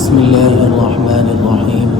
بسم الله الرحمن الرحيم.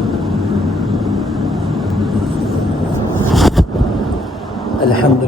الحمد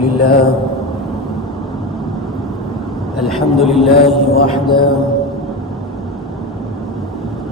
لله وحده،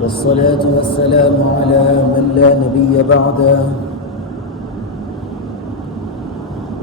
والصلاة والسلام على من لا نبي بعده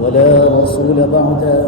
ولا رسول بعده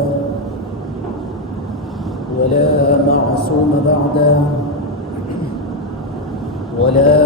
ولا معصوم بعده ولا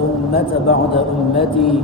أمة بعد أمتي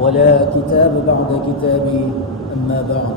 ولا كتاب بعد كتابي، أما بعد.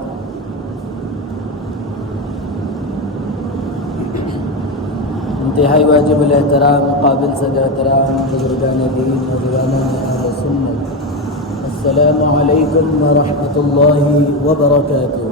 انتہائی واجب الاحترام قابل صدر احترام بزرگان دین حضران اہل سنت، السلام علیکم ورحمۃ اللہ وبرکاتہ.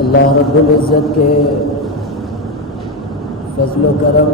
اللہ رب العزت کے فضل و کرم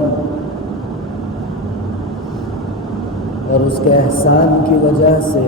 اور اس کے احسان کی وجہ سے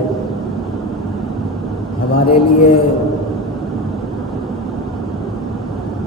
ہمارے لیے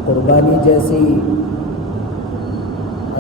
قربانی جیسی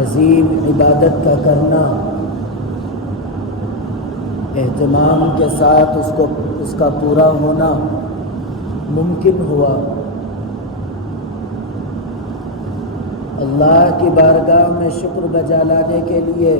عظیم عبادت کا کرنا، اہتمام کے ساتھ اس کا پورا ہونا ممکن ہوا. اللہ کی بارگاہ میں شکر بجا لانے کے لیے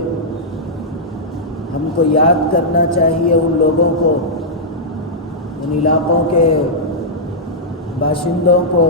ہم کو یاد کرنا چاہیے ان لوگوں کو، ان علاقوں کے باشندوں کو،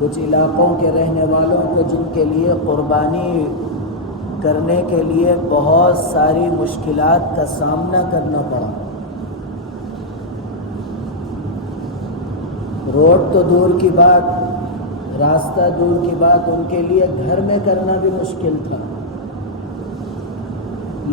کچھ علاقوں کے رہنے والوں کو جن کے لیے قربانی کرنے کے لیے بہت ساری مشکلات کا سامنا کرنا پڑا. روڈ تو دور کی بات، راستہ دور کی بات، ان کے لیے گھر میں کرنا بھی مشکل تھا.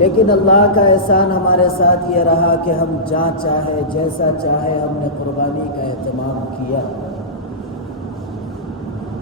لیکن اللہ کا احسان ہمارے ساتھ یہ رہا کہ ہم جہاں چاہے جیسا چاہے ہم نے قربانی کا اہتمام کیا.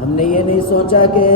ہم نے یہ نہیں سوچا کہ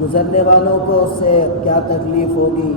گزرنے والوں کو اس سے کیا تکلیف ہوگی،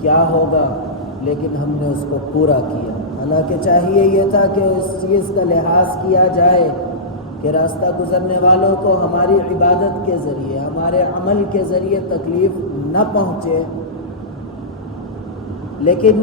کیا ہوگا، لیکن ہم نے اس کو پورا کیا. حالانکہ چاہیے یہ تھا کہ اس چیز کا لحاظ کیا جائے کہ راستہ گزرنے والوں کو ہماری عبادت کے ذریعے، ہمارے عمل کے ذریعے تکلیف نہ پہنچے. لیکن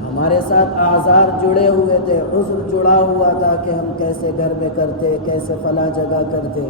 ہمارے ساتھ آزار جڑے ہوئے تھے، عذر جڑا ہوا تھا کہ ہم کیسے گھر میں کرتے، کیسے فلاں جگہ کرتے.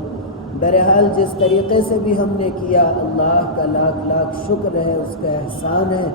بہرحال جس طریقے سے بھی ہم نے کیا، اللہ کا لاکھ لاکھ شکر ہے، اس کا احسان ہے.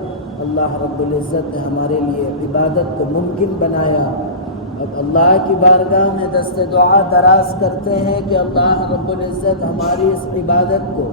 اللہ رب العزت نے ہمارے لیے عبادت کو ممکن بنایا. اب اللہ کی بارگاہ میں دست دعا دراز کرتے ہیں کہ اللہ رب العزت ہماری اس عبادت کو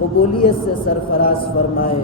قبولیت سے سرفراز فرمائے،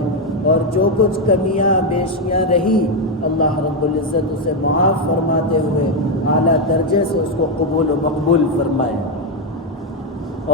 اور جو کچھ کمیاں بیشیاں رہی اللہ رب العزت اسے معاف فرماتے ہوئے اعلیٰ درجے سے اس کو قبول و مقبول فرمائے.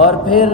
اور پھر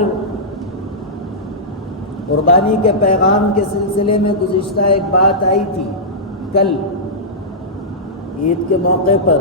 قربانی کے پیغام کے سلسلے میں گزشتہ ایک بات آئی تھی کل عید کے موقع پر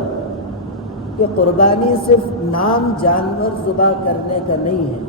کہ قربانی صرف نام جانور ذبح کرنے کا نہیں ہے،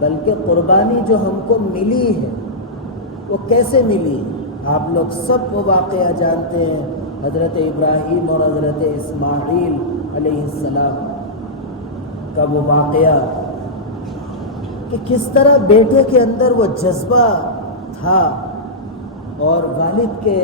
بلکہ قربانی جو ہم کو ملی ہے وہ کیسے ملی. آپ لوگ سب وہ واقعہ جانتے ہیں، حضرت ابراہیم اور حضرت اسماعیل علیہ السلام کا وہ واقعہ کہ کس طرح بیٹے کے اندر وہ جذبہ تھا اور والد کے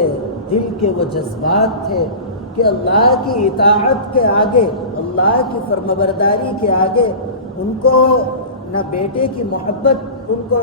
دل کے وہ جذبات تھے کہ اللہ کی اطاعت کے آگے، اللہ کی فرمانبرداری کے آگے ان کو نہ بیٹے کی محبت ان کو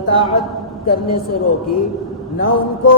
اطاعت کرنے سے روکی، نہ ان کو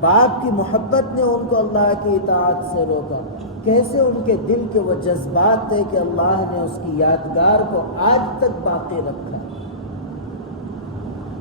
باپ کی محبت نے ان کو اللہ کی اطاعت سے روکا. کیسے ان کے دل کے وہ جذبات تھے کہ اللہ نے اس کی یادگار کو آج تک باقی رکھا.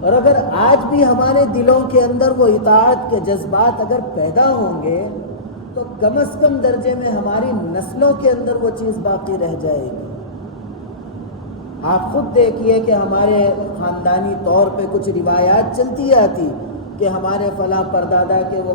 اور اگر آج بھی ہمارے دلوں کے اندر وہ اطاعت کے جذبات اگر پیدا ہوں گے تو کم از کم درجے میں ہماری نسلوں کے اندر وہ چیز باقی رہ جائے گی. آپ خود دیکھیے کہ ہمارے خاندانی طور پہ کچھ روایات چلتی آتی کہ ہمارے فلاں پردادا کے وہ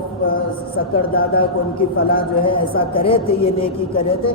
سکڑ دادا کو ان کی فلاں جو ہے ایسا کرے تھے، یہ نیکی کرے تھے،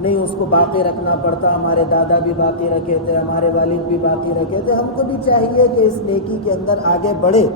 نہیں اس کو باقی رکھنا پڑتا. ہمارے دادا بھی باقی رکھے تھے، ہمارے والد بھی باقی رکھے تھے. ہم کو بھی چاہیے کہ اس نیکی کے اندر آگے بڑھے.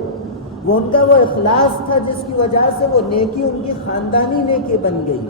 وہ ان کا وہ اخلاص تھا جس کی وجہ سے وہ نیکی ان کی خاندانی نیکی بن گئی.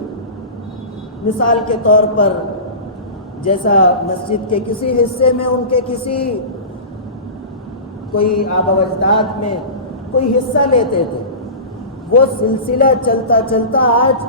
مثال کے طور پر جیسا مسجد کے کسی حصے میں ان کے کسی کوئی آبا و اجداد میں کوئی حصہ لیتے تھے، وہ سلسلہ چلتا چلتا آج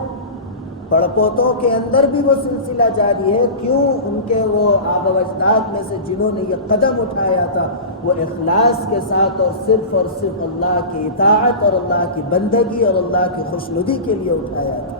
پڑپوتوں کے اندر بھی وہ سلسلہ جاری ہے۔ کیوں؟ ان کے وہ آبا و اجداد میں سے جنہوں نے یہ قدم اٹھایا تھا وہ اخلاص کے ساتھ اور صرف اللہ کی اطاعت اور اللہ کی بندگی اور اللہ کی خوشنودی کے لیے اٹھایا تھا،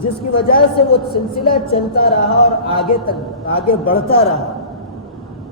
جس کی وجہ سے وہ سلسلہ چلتا رہا اور آگے بڑھتا رہا،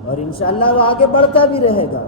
اور انشاءاللہ وہ آگے بڑھتا بھی رہے گا۔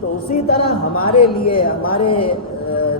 تو اسی طرح ہمارے لیے، ہمارے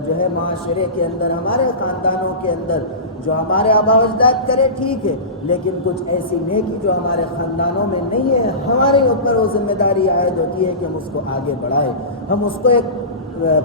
جو ہے معاشرے کے اندر، ہمارے خاندانوں کے اندر جو ہمارے آبا و اجداد کرے ٹھیک ہے، لیکن کچھ ایسی نیکی جو ہمارے خاندانوں میں نہیں ہے، ہمارے اوپر وہ ذمہ داری عائد ہوتی ہے کہ ہم اس کو آگے بڑھائیں، ہم اس کو ایک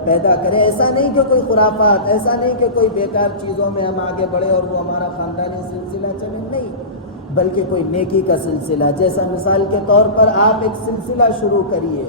پیدا کریں۔ ایسا نہیں کہ کوئی خرافات، ایسا نہیں کہ کوئی بیکار چیزوں میں ہم آگے بڑھیں اور وہ ہمارا خاندانی سلسلہ چلے، نہیں، بلکہ کوئی نیکی کا سلسلہ۔ جیسا مثال کے طور پر آپ ایک سلسلہ شروع کریے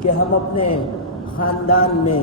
کہ ہم اپنے خاندان میں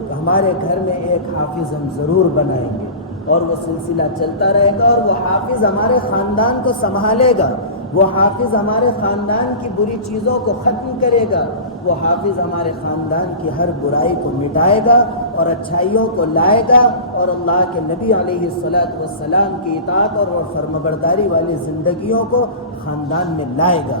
ہمارے گھر میں ایک حافظ ہم ضرور بنائیں گے، اور وہ سلسلہ چلتا رہے گا، اور وہ حافظ ہمارے خاندان کو سنبھالے گا، وہ حافظ ہمارے خاندان کی بری چیزوں کو ختم کرے گا، وہ حافظ ہمارے خاندان کی ہر برائی کو مٹائے گا اور اچھائیوں کو لائے گا، اور اللہ کے نبی علیہ السلام کی اطاعت اور فرمانبرداری والی زندگیوں کو خاندان میں لائے گا۔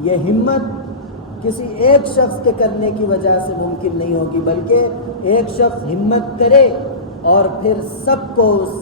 یہ ہمت کسی ایک شخص کے کرنے کی وجہ سے ممکن نہیں ہوگی، بلکہ ایک شخص ہمت کرے اور پھر سب کو اس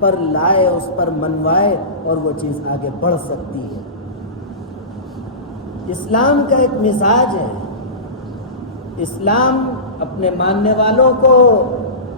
پر لائے، اس پر منوائے، اور وہ چیز آگے بڑھ سکتی ہے۔ اسلام کا ایک مزاج ہے، اسلام اپنے ماننے والوں کو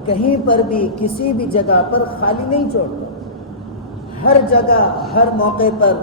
کہیں پر بھی کسی بھی جگہ پر خالی نہیں چھوڑتا، ہر جگہ ہر موقع پر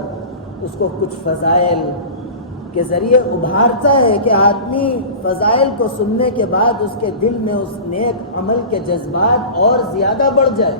اس کو کچھ فضائل کے ذریعے ابھارتا ہے کہ آدمی فضائل کو سننے کے بعد اس کے دل میں اس نیک عمل کے جذبات اور زیادہ بڑھ جائے۔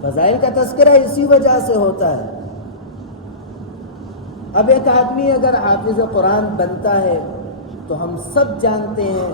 فضائل کا تذکرہ اسی وجہ سے ہوتا ہے۔ اب ایک آدمی اگر حافظ قرآن بنتا ہے تو ہم سب جانتے ہیں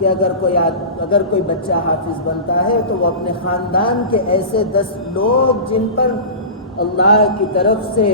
کہ اگر کوئی بچہ حافظ بنتا ہے تو وہ اپنے خاندان کے ایسے 10 لوگ جن پر اللہ کی طرف سے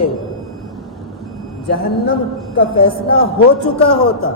جہنم کا فیصلہ ہو چکا ہوتا،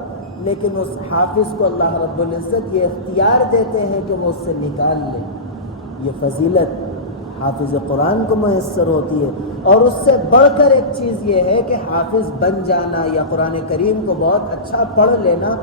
لیکن اس حافظ کو اللہ رب العزت یہ اختیار دیتے ہیں کہ وہ اس سے نکال لے۔ یہ فضیلت حافظ قرآن کو میسر ہوتی ہے۔ اور اس سے بڑھ کر ایک چیز یہ ہے کہ حافظ بن جانا یا قرآن کریم کو بہت اچھا پڑھ لینا،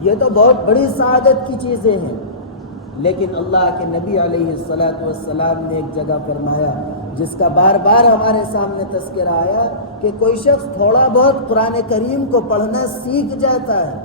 یہ تو بہت بڑی سعادت کی چیزیں ہیں، لیکن اللہ کے نبی علیہ السلام نے ایک جگہ فرمایا جس کا بار بار ہمارے سامنے تذکرہ آیا کہ کوئی شخص تھوڑا بہت قرآن کریم کو پڑھنا سیکھ جاتا ہے،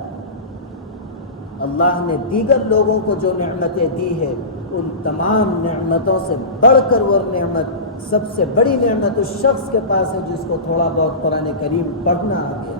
اللہ نے دیگر لوگوں کو جو نعمتیں دی ہے ان تمام نعمتوں سے بڑھ کر وہ نعمت، سب سے بڑی نعمت اس شخص کے پاس ہے جس کو تھوڑا بہت قرآن کریم پڑھنا آ گیا۔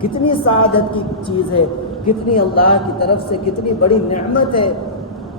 کتنی سعادت کی چیز ہے، کتنی اللہ کی طرف سے کتنی بڑی نعمت ہے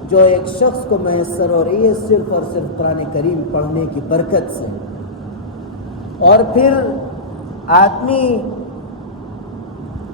جو ایک شخص کو میسر ہو رہی ہے صرف اور صرف قرآن کریم پڑھنے کی برکت سے۔ اور پھر آدمی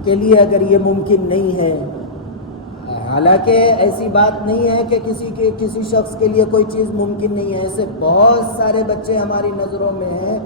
کے لیے اگر یہ ممکن نہیں ہے، حالانکہ ایسی بات نہیں ہے کہ کسی شخص کے لیے کوئی چیز ممکن نہیں ہے، ایسے بہت سارے بچے ہماری نظروں میں ہیں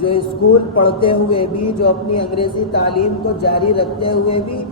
جو اسکول پڑھتے ہوئے بھی، جو اپنی انگریزی تعلیم کو جاری رکھتے ہوئے بھی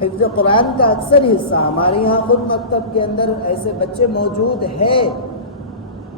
حفظ قرآن کا اکثر حصہ، ہمارے یہاں خود مکتب کے اندر ایسے بچے موجود ہیں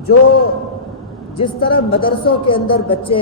جو جس طرح مدرسوں کے اندر بچے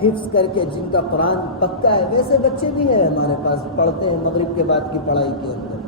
حفظ کر کے جن کا قرآن پکا ہے، ویسے بچے بھی ہیں ہمارے پاس، پڑھتے ہیں مغرب کے بعد کی پڑھائی کے اندر۔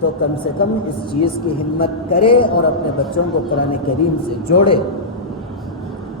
تو کم سے کم اس چیز کی ہمت کرے اور اپنے بچوں کو قرآن کریم سے جوڑے۔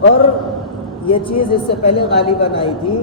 اور یہ چیز اس سے پہلے غالباً آئی تھی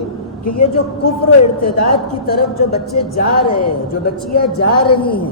کہ یہ جو کفر و ارتداد کی طرف جو بچے جا رہے ہیں، جو بچیاں جا رہی ہیں،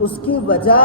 اس کی وجہ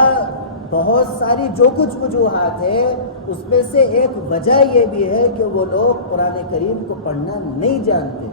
بہت ساری جو کچھ وجوہات ہے، اس میں سے ایک وجہ یہ بھی ہے کہ وہ لوگ قرآن کریم کو پڑھنا نہیں جانتے،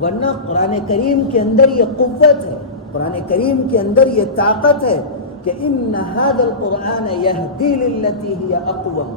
ورنہ قرآن کریم کے اندر یہ قوت ہے، قرآن کریم کے اندر یہ طاقت ہے کہ ان ھذا القرآن یہدی للتی ہی اقوم،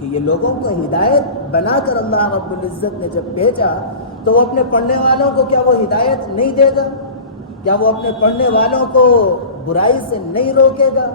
کہ یہ لوگوں کو ہدایت بنا کر اللہ رب العزت نے جب بھیجا تو وہ اپنے پڑھنے والوں کو کیا وہ ہدایت نہیں دے گا؟ کیا وہ اپنے پڑھنے والوں کو برائی سے نہیں روکے گا؟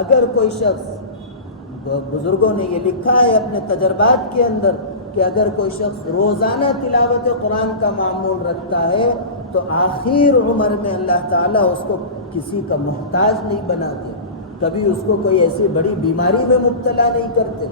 اگر کوئی شخص بزرگوں نے یہ لکھا ہے اپنے تجربات کے اندر کہ اگر کوئی شخص روزانہ تلاوت قرآن کا معمول رکھتا ہے تو آخر عمر میں اللہ تعالیٰ اس کو کسی کا محتاج نہیں بناتے، کبھی اس کو کوئی ایسی بڑی بیماری میں مبتلا نہیں کرتے۔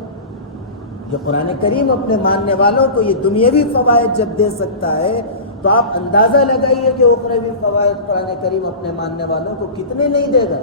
جو قرآن کریم اپنے ماننے والوں کو یہ دنیاوی فوائد جب دے سکتا ہے تو آپ اندازہ لگائیے کہ اخروی فوائد قرآن کریم اپنے ماننے والوں کو کتنے نہیں دے گا۔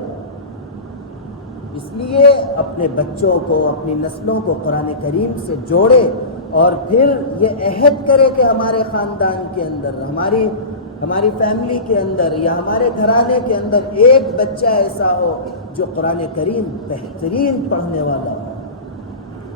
اس لیے اپنے بچوں کو، اپنی نسلوں کو قرآن کریم سے جوڑے اور پھر یہ عہد کرے کہ ہمارے خاندان کے اندر، ہماری فیملی کے اندر یا ہمارے گھرانے کے اندر ایک بچہ ایسا ہو جو قرآن کریم بہترین پڑھنے والا ہو۔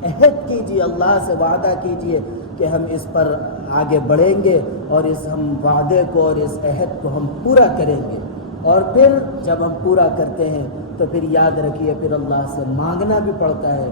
عہد کیجیے، اللہ سے وعدہ کیجیے کہ ہم اس پر آگے بڑھیں گے اور اس ہم وعدے کو اور اس عہد کو ہم پورا کریں گے۔ اور پھر جب ہم پورا کرتے ہیں تو پھر یاد رکھیے پھر اللہ سے مانگنا بھی پڑتا ہے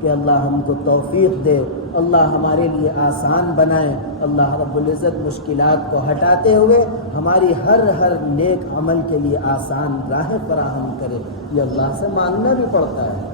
کہ اللہ ہم کو توفیق دے، اللہ ہمارے لیے آسان بنائے، اللہ رب العزت مشکلات کو ہٹاتے ہوئے ہماری ہر نیک عمل کے لیے آسان راہ فراہم کرے۔ یہ اللہ سے مانگنا بھی پڑتا ہے۔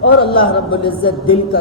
اور اللہ رب العزت دل کا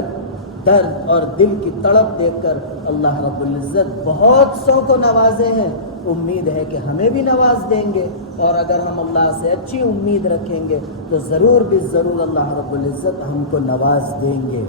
درد اور دل کی تڑپ دیکھ کر اللہ رب العزت بہت سو کو نوازے ہیں، امید ہے کہ ہمیں بھی نواز دیں گے، اور اگر ہم اللہ سے اچھی امید رکھیں گے تو ضرور بھی ضرور اللہ رب العزت ہم کو نواز دیں گے۔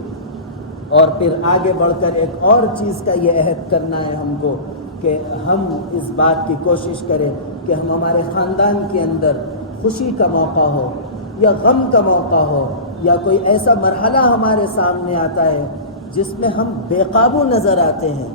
اور پھر آگے بڑھ کر ایک اور چیز کا یہ عہد کرنا ہے ہم کو کہ ہم اس بات کی کوشش کریں کہ ہم ہمارے خاندان کے اندر خوشی کا موقع ہو یا غم کا موقع ہو یا کوئی ایسا مرحلہ ہمارے سامنے آتا ہے جس میں ہم بے قابو نظر آتے ہیں،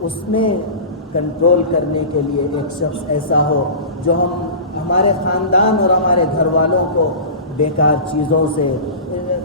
اس میں کنٹرول کرنے کے لیے ایک شخص ایسا ہو جو ہمارے خاندان اور ہمارے گھر والوں کو بیکار چیزوں سے،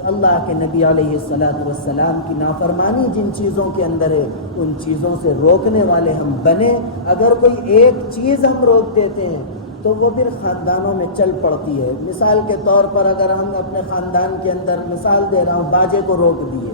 اللہ کے نبی علیہ السلام کی نافرمانی جن چیزوں کے اندر ہے ان چیزوں سے روکنے والے ہم بنیں۔ اگر کوئی ایک چیز ہم روک دیتے ہیں تو وہ پھر خاندانوں میں چل پڑتی ہے۔ مثال کے طور پر اگر ہم اپنے خاندان کے اندر، مثال دے رہا ہوں، باجے کو روک دیے،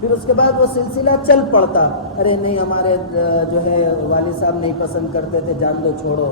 پھر اس کے بعد وہ سلسلہ چل پڑتا، ارے نہیں ہمارے جو ہے والد صاحب نہیں پسند کرتے تھے، جان دو چھوڑو،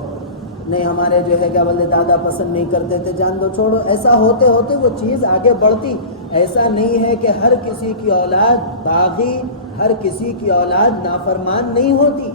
نہیں ہمارے جو ہے کیا بولتے دادا پسند نہیں کرتے تھے، جان دو چھوڑو۔ ایسا ہوتے ہوتے وہ چیز آگے بڑھتی۔ ایسا نہیں ہے کہ ہر کسی کی اولاد باغی، ہر کسی کی اولاد نافرمان نہیں ہوتی۔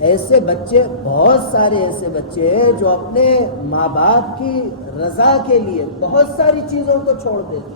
ایسے بچے، بہت سارے ایسے بچے جو اپنے ماں باپ کی رضا کے لیے بہت ساری چیزوں کو چھوڑ دیتے،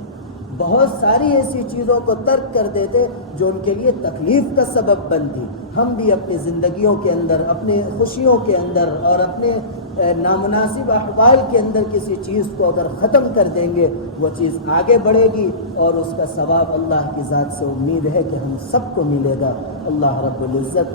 بہت ساری ایسی چیزوں کو ترک کر دیتے جو ان کے لیے تکلیف کا سبب بنتی۔ ہم بھی اپنی زندگیوں کے اندر، اپنے خوشیوں کے اندر اور اپنے نامناسب احوال کے اندر کسی چیز کو اگر ختم کر دیں گے وہ چیز آگے بڑھے گی اور اس کا ثواب اللہ کی ذات سے امید ہے کہ ہم سب کو ملے گا۔ اللہ رب العزت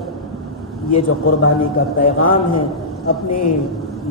یہ جو قربانی کا پیغام ہے، اپنی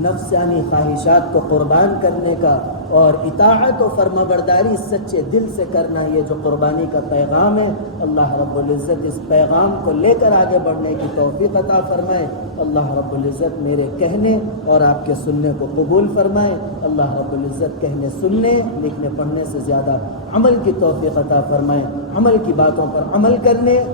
نفسانی خواہشات کو قربان کرنے کا اور اطاعت و فرمانبرداری سچے دل سے کرنا، یہ جو قربانی کا پیغام ہے، اللہ رب العزت اس پیغام کو لے کر آگے بڑھنے کی توفیق عطا فرمائے۔ اللہ رب العزت میرے کہنے اور آپ کے سننے کو قبول فرمائے۔ اللہ رب العزت کہنے، سننے، لکھنے پڑھنے سے زیادہ عمل کی توفیق عطا فرمائے۔ عمل کی باتوں پر عمل کرنے،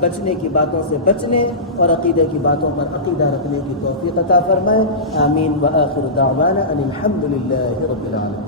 بچنے کی باتوں سے بچنے اور عقیدے کی باتوں پر عقیدہ رکھنے کی توفیق عطا فرمائے۔ آمین۔ وآخر دعوانا ان الحمد للہ رب العالمین۔